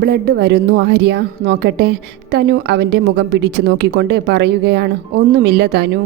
Blood വരുന്നു ആര്യ, നോക്കട്ടെ. തനു അവൻ്റെ മുഖം പിടിച്ചു നോക്കിക്കൊണ്ട് പറയുകയാണ്. ഒന്നുമില്ല തനു,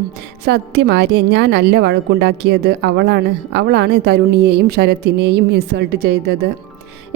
സത്യം ആര്യ, ഞാനല്ല വഴക്കുണ്ടാക്കിയത്. അവളാണ് തരുണിയെയും ശരത്തിനെയും ഇൻസൾട്ട് ചെയ്തത്.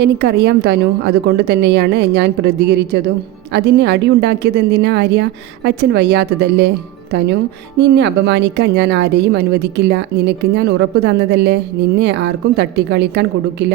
എനിക്കറിയാം തനു, അതുകൊണ്ട് തന്നെയാണ് ഞാൻ പ്രതികരിച്ചതും. അതിന് അടിയുണ്ടാക്കിയത് എന്തിനാ ആര്യ? അച്ഛൻ വയ്യാത്തതല്ലേ? തനു, നിന്നെ അപമാനിക്കാൻ ഞാൻ ആരെയും അനുവദിക്കില്ല. നിനക്ക് ഞാൻ ഉറപ്പ് തന്നതല്ലേ, നിന്നെ ആർക്കും തട്ടിക്കളിക്കാൻ കൊടുക്കില്ല.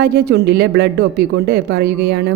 ആര്യ ചുണ്ടിലെ ബ്ലഡ് ഒപ്പിക്കൊണ്ട് പറയുകയാണ്.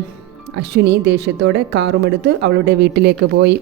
അശ്വിനി ദേഷ്യത്തോടെ കാറുമെടുത്ത് അവളുടെ വീട്ടിലേക്ക് പോയി.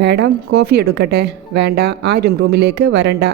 മാഡം, കോഫി എടുക്കട്ടെ? വേണ്ട, ആരും റൂമിലേക്ക് വരണ്ട.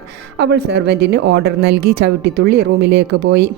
അവൾ സെർവൻറ്റിന് ഓർഡർ നൽകി ചവിട്ടിത്തുള്ളി റൂമിലേക്ക് പോയി.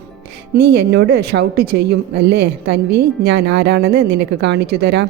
നീ എന്നോട് ഷൗട്ട് ചെയ്യും അല്ലേ തൻവി? ഞാൻ ആരാണെന്ന് നിനക്ക് കാണിച്ചു തരാം.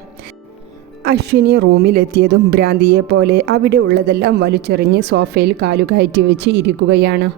അശ്വിനി റൂമിലെത്തിയതും ഭ്രാന്തിയെപ്പോലെ അവിടെ ഉള്ളതെല്ലാം വലിച്ചെറിഞ്ഞ് സോഫയിൽ കാലുകയറ്റി വെച്ച് ഇരിക്കുകയാണ്.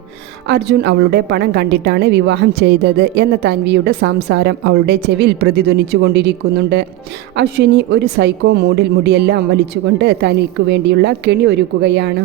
അർജുൻ അവളുടെ പണം കണ്ടിട്ടാണ് വിവാഹം ചെയ്തത് എന്ന തൻവിയുടെ സംസാരം അവളുടെ ചെവിയിൽ പ്രതിധ്വനിച്ചുകൊണ്ടിരിക്കുന്നുണ്ട്. അശ്വിനി ഒരു സൈക്കോ മൂഡിൽ മുടിയെല്ലാം വലിച്ചുകൊണ്ട് തൻവിക്ക് വേണ്ടിയുള്ള കെണി ഒരുക്കുകയാണ്.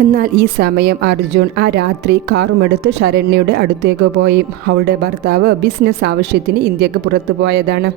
എന്നാൽ ഈ സമയം അർജുൻ ആ രാത്രി കാറുമെടുത്ത് ശരണ്യയുടെ അടുത്തേക്ക് പോയി. അവളുടെ ഭർത്താവ് ബിസിനസ് ആവശ്യത്തിന് ഇന്ത്യക്ക് പുറത്തു പോയതാണ്.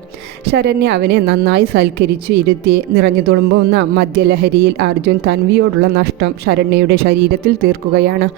ശരണ്യ അവനെ നന്നായി സൽക്കരിച്ചു ഇരുത്തി. നിറഞ്ഞു തുളുമ്പുന്ന മദ്യലഹരിയിൽ അർജുൻ തൻവിയോടുള്ള നഷ്ടം ശരണ്യയുടെ ശരീരത്തിൽ തീർക്കുകയാണ്.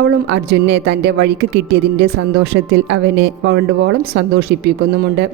അവളും അർജുനെ തൻ്റെ വഴിക്ക് കിട്ടിയതിൻ്റെ സന്തോഷത്തിൽ അവനെ വേണ്ടുവോളം സന്തോഷിപ്പിക്കുന്നുമുണ്ട്.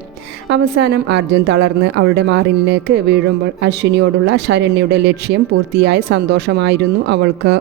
അവസാനം അർജുൻ തളർന്ന് അവളുടെ മാറിലേക്ക് വീഴുമ്പോൾ അശ്വിനിയോടുള്ള ശരണ്യയുടെ ലക്ഷ്യം പൂർത്തിയായ സന്തോഷമായിരുന്നു അവൾക്ക്.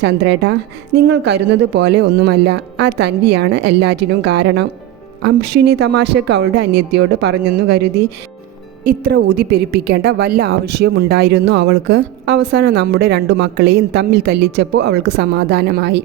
ചന്ദ്രേട്ടാ, നിങ്ങൾ കരുതുന്നത് പോലെ ഒന്നുമല്ല. ആ തൻവിയാണ് എല്ലാറ്റിനും കാരണം. അശ്വിനി തമാശക്ക് അവളുടെ അനിയത്തിയോട് പറഞ്ഞെന്നു കരുതി ഇത്ര ഊതിപ്പെരുപ്പിക്കേണ്ട വല്ല ആവശ്യമുണ്ടായിരുന്നു അവൾക്ക്. അവസാനം നമ്മുടെ രണ്ടു മക്കളെയും തമ്മിൽ തല്ലിച്ചപ്പോൾ അവൾക്ക് സമാധാനമായി.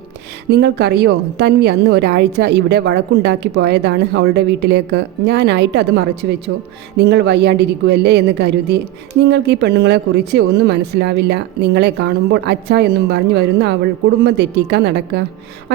നിങ്ങൾക്കറിയോ, തൻവി അന്ന് ഒരാഴ്ച ഇവിടെ വഴക്കുണ്ടാക്കി പോയതാണ് അവളുടെ വീട്ടിലേക്ക്. ഞാനായിട്ട് അത് മറച്ചു വെച്ചു. നിങ്ങൾ വയ്യാണ്ടിരിക്കുമല്ലേ എന്ന് കരുതി. നിങ്ങൾക്ക് ഈ പെണ്ണുങ്ങളെക്കുറിച്ച് ഒന്നും മനസ്സിലാവില്ല. നിങ്ങളെ കാണുമ്പോൾ അച്ഛ എന്നും പറഞ്ഞു വരുന്ന അവൾ കുടുംബം തെറ്റിക്കാൻ നടക്കുക.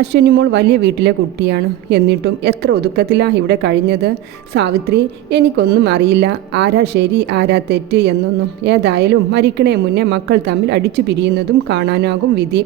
അശ്വിനിമോൾ വലിയ വീട്ടിലെ കുട്ടിയാണ്. എന്നിട്ടും എത്ര ഒതുക്കത്തിലാണ് ഇവിടെ കഴിഞ്ഞത്. സാവിത്രി, എനിക്കൊന്നും അറിയില്ല ആരാ ശരി ആരാ തെറ്റ് എന്നൊന്നും. ഏതായാലും മരിക്കണേ മുന്നേ മക്കൾ തമ്മിൽ അടിച്ചു പിരിയുന്നതും കാണാനാകും വിധി.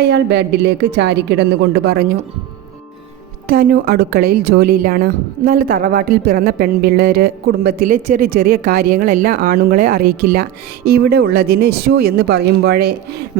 അയാൾ ബെഡിലേക്ക് ചാരിക്കിടന്നുകൊണ്ട് പറഞ്ഞു. തനു അടുക്കളയിൽ ജോലിയിലാണ്. നല്ല തറവാട്ടിൽ പിറന്ന പെൺപിള്ളേർ കുടുംബത്തിലെ ചെറിയ ചെറിയ കാര്യങ്ങളെല്ലാം ആണുങ്ങളെ അറിയിക്കില്ല. ഇവിടെ ഉള്ളതിന് ഷൂ എന്ന് പറയുമ്പോഴേ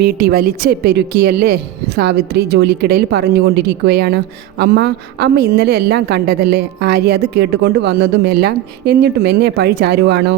വീട്ടിൽ വലിച്ച് പെരുക്കിയല്ലേ സാവിത്രി ജോലിക്കിടയിൽ പറഞ്ഞുകൊണ്ടിരിക്കുകയാണ്. അമ്മ ഇന്നലെ എല്ലാം കണ്ടതല്ലേ? ആര്യ അത് കേട്ടുകൊണ്ട് വന്നതുമെല്ലാം. എന്നിട്ടും എന്നെ പഴി ചാരുവാണോ?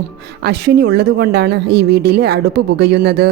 അശ്വിനി ഉള്ളതുകൊണ്ടാണ് ഈ വീട്ടിലെ അടുപ്പ് പുകയുന്നത്.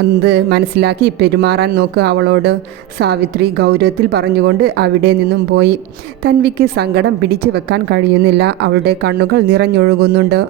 അത് മനസ്സിലാക്കി പെരുമാറാൻ നോക്കുക അവളോട്, സാവിത്രി ഗൗരവത്തിൽ പറഞ്ഞുകൊണ്ട് അവിടെ നിന്നും പോയി. തൻവിക്ക് സങ്കടം പിടിച്ചു വെക്കാൻ കഴിയുന്നില്ല. അവളുടെ കണ്ണുകൾ നിറഞ്ഞൊഴുകുന്നുണ്ട്.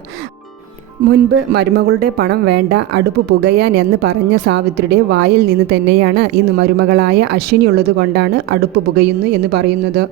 മുൻപ് മരുമകളുടെ പണം വേണ്ട, അടുപ്പ് പുകയാൻ എന്ന് പറഞ്ഞ സാവിത്രിയുടെ വായിൽ നിന്ന് തന്നെയാണ് ഇന്ന് മരുമകളായ അശ്വിനി ഉള്ളതുകൊണ്ടാണ് അടുപ്പ് പുകയുന്നു എന്ന് പറയുന്നത്.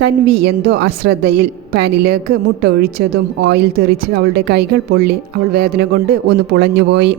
തൻവി എന്തോ അശ്രദ്ധയിൽ പാനിലേക്ക് മുട്ട ഒഴിച്ചതും ഓയിൽ തെറിച്ച് അവളുടെ കൈകൾ പൊള്ളി. അവൾ വേദന കൊണ്ട് ഒന്ന് പുളഞ്ഞുപോയി.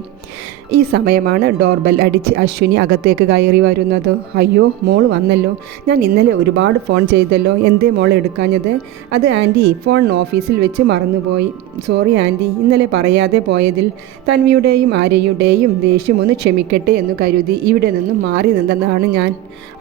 ഈ സമയമാണ് ഡോർബെൽ അടിച്ച് അശ്വിനി അകത്തേക്ക് കയറി വരുന്നത്. അയ്യോ, മോൾ വന്നല്ലോ. ഞാൻ ഇന്നലെ ഒരുപാട് ഫോൺ ചെയ്തല്ലോ, എന്തേ മോൾ എടുക്കാഞ്ഞത്? അത് ആൻറ്റി, ഫോൺ ഓഫീസിൽ വെച്ച് മറന്നുപോയി. സോറി ആൻറ്റി, ഇന്നലെ പറയാതെ പോയതിൽ. തൻവിയുടെയും ആര്യയുടെയും ദേഷ്യം ഒന്ന് ക്ഷമിക്കട്ടെ എന്ന് കരുതി ഇവിടെ നിന്നും മാറി നിന്നതാണ് ഞാൻ.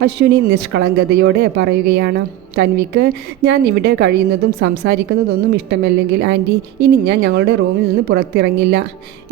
അശ്വിനി നിഷ്കളങ്കതയോടെ പറയുകയാണ്. തൻവിക്ക് ഞാൻ ഇവിടെ കഴിയുന്നതും സംസാരിക്കുന്നതൊന്നും ഇഷ്ടമല്ലെങ്കിൽ ആൻറ്റി, ഇനി ഞാൻ ഞങ്ങളുടെ റൂമിൽ നിന്ന് പുറത്തിറങ്ങില്ല.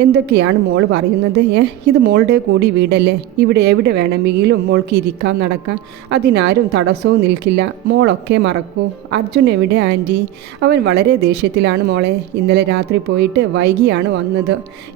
എന്തൊക്കെയാണ് മോൾ പറയുന്നത്? ഇത് മോളുടെ കൂടി വീടല്ലേ? ഇവിടെ എവിടെ വേണമെങ്കിലും മോൾക്ക് ഇരിക്കാം, നടക്കാം. അതിനാരും തടസ്സവും നിൽക്കില്ല. മോളൊക്കെ മറക്കൂ. അർജുൻ എവിടെ ആൻറ്റി? അവൻ വളരെ ദേഷ്യത്തിലാണ് മോളെ. ഇന്നലെ രാത്രി പോയിട്ട് വൈകിയാണ് വന്നത്.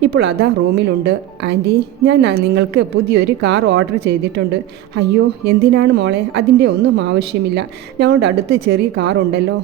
ഇപ്പോൾ അതാ റൂമിലുണ്ട്. ആൻറ്റി, ഞാൻ നിങ്ങൾക്ക് പുതിയൊരു കാർ ഓർഡർ ചെയ്തിട്ടുണ്ട്. അയ്യോ, എന്തിനാണ് മോളെ? അതിൻ്റെ ഒന്നും ആവശ്യമില്ല. ഞങ്ങളുടെ അടുത്ത് ചെറിയ കാറുണ്ടല്ലോ.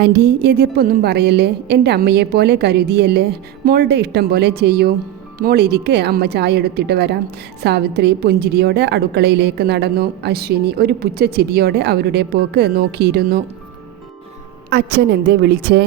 ആൻറ്റി, എതിർപ്പൊന്നും പറയല്ലേ. എൻ്റെ അമ്മയെപ്പോലെ കരുതിയല്ലേ. മോളുടെ ഇഷ്ടം പോലെ ചെയ്യൂ. മോളിരിക്ക്, അമ്മ ചായ എടുത്തിട്ട് വരാം. സാവിത്രി പുഞ്ചിരിയോടെ അടുക്കളയിലേക്ക് നടന്നു. അശ്വിനി ഒരു പുച്ഛച്ചിരിയോടെ അവരുടെ പോക്ക് നോക്കിയിരുന്നു. അച്ഛൻ എന്തേ വിളിച്ചേ?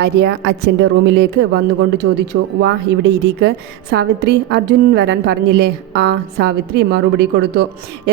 ആര്യ അച്ഛൻ്റെ റൂമിലേക്ക് വന്നുകൊണ്ട് ചോദിച്ചു. വാ, ഇവിടെ ഇരിക്ക്. സാവിത്രി, അർജുനൻ വരാൻ പറഞ്ഞില്ലേ? ആ, സാവിത്രി മറുപടി കൊടുത്തു.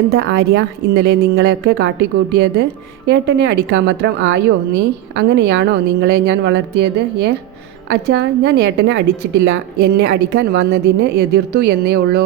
എന്താ ആര്യ, ഇന്നലെ നിങ്ങളെയൊക്കെ കാട്ടിക്കൂട്ടിയത്? ഏട്ടനെ അടിക്കാൻ മാത്രം ആയോ നീ? അങ്ങനെയാണോ നിങ്ങളെ ഞാൻ വളർത്തിയത്? അച്ഛാ, ഞാൻ ഏട്ടനെ അടിച്ചിട്ടില്ല. എന്നെ അടിക്കാൻ വന്നതിന് എതിർത്തു എന്നേ ഉള്ളൂ.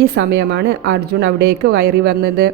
ഈ സമയമാണ് അർജുൻ അവിടേക്ക് കയറി വന്നത്.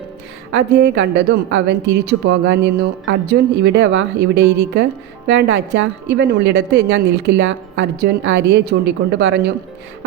ആര്യയെ കണ്ടതും അവൻ തിരിച്ചു പോകാൻ നിന്നു. അർജുൻ, ഇവിടെ വാ, ഇവിടെ ഇരിക്ക്. വേണ്ട അച്ഛാ, ഇവൻ ഉള്ളിടത്ത് ഞാൻ നിൽക്കില്ല, അർജുൻ ആര്യയെ ചൂണ്ടിക്കൊണ്ട് പറഞ്ഞു.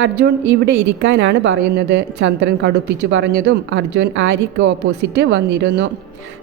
അർജുൻ, ഇവിടെ ഇരിക്കാനാണ് പറയുന്നത്, ചന്ദ്രൻ കടുപ്പിച്ചു പറഞ്ഞതും അർജുൻ ആര്യയ്ക്ക് ഓപ്പോസിറ്റ് വന്നിരുന്നു.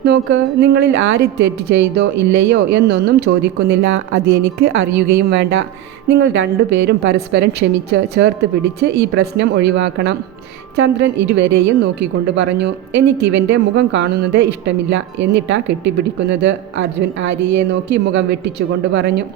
നോക്ക്, നിങ്ങളിൽ ആര് തെറ്റ് ചെയ്തോ ഇല്ലയോ എന്നൊന്നും ചോദിക്കുന്നില്ല, അത് എനിക്ക് അറിയുകയും വേണ്ട. നിങ്ങൾ രണ്ടുപേരും പരസ്പരം ക്ഷമിച്ച് ചേർത്ത് പിടിച്ച് ഈ പ്രശ്നം ഒഴിവാക്കണം. ചന്ദ്രൻ ഇരുവരെയും നോക്കിക്കൊണ്ട് പറഞ്ഞു. എനിക്കിവൻ്റെ മുഖം കാണുന്നതേ ഇഷ്ടമില്ല, എന്നിട്ടാ കെട്ടിപ്പിടിക്കുന്നത്, അർജുൻ ആര്യയെ നോക്കി മുഖം വെട്ടിച്ചുകൊണ്ട് പറഞ്ഞു.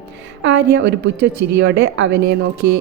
ആര്യ ഒരു പുച്ഛച്ചിരിയോടെ അവനെ നോക്കി.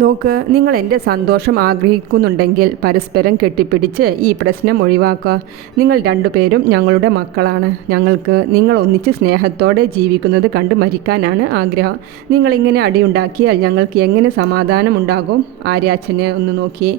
നോക്ക്, നിങ്ങൾ എൻ്റെ സന്തോഷം ആഗ്രഹിക്കുന്നുണ്ടെങ്കിൽ പരസ്പരം കെട്ടിപ്പിടിച്ച് ഈ പ്രശ്നം ഒഴിവാക്കുക. നിങ്ങൾ രണ്ടുപേരും ഞങ്ങളുടെ മക്കളാണ്. ഞങ്ങൾക്ക് നിങ്ങൾ ഒന്നിച്ച് സ്നേഹത്തോടെ ജീവിക്കുന്നത് കണ്ട് മരിക്കാനാണ് ആഗ്രഹം. നിങ്ങളിങ്ങനെ അടിയുണ്ടാക്കിയാൽ ഞങ്ങൾക്ക് എങ്ങനെ സമാധാനമുണ്ടാകും? ആര്യാച്ചനെ ഒന്ന് നോക്കി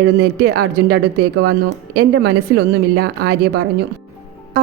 എഴുന്നേറ്റ് അർജുൻ്റെ അടുത്തേക്ക് വന്നു. എൻ്റെ മനസ്സിലൊന്നുമില്ല, ആര്യ പറഞ്ഞു.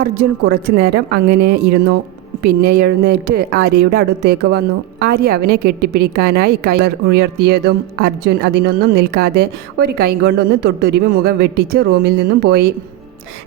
അർജുൻ കുറച്ചു നേരം അങ്ങനെ ഇരുന്നു. പിന്നെ എഴുന്നേറ്റ് ആര്യയുടെ അടുത്തേക്ക് വന്നു. ആര്യ അവനെ കെട്ടിപ്പിടിക്കാനായി കൈ ഉയർത്തിയതും അർജുൻ അതിനൊന്നും നിൽക്കാതെ ഒരു കൈ കൊണ്ടൊന്ന് തൊട്ടുരുമി മുഖം വെട്ടിച്ച് റൂമിൽ നിന്നും പോയി.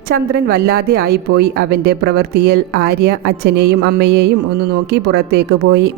ചന്ദ്രൻ വല്ലാതെ ആയിപ്പോയി അവൻ്റെ പ്രവൃത്തിയിൽ. ആര്യ അച്ഛനെയും അമ്മയെയും ഒന്ന് നോക്കി പുറത്തേക്ക് പോയി.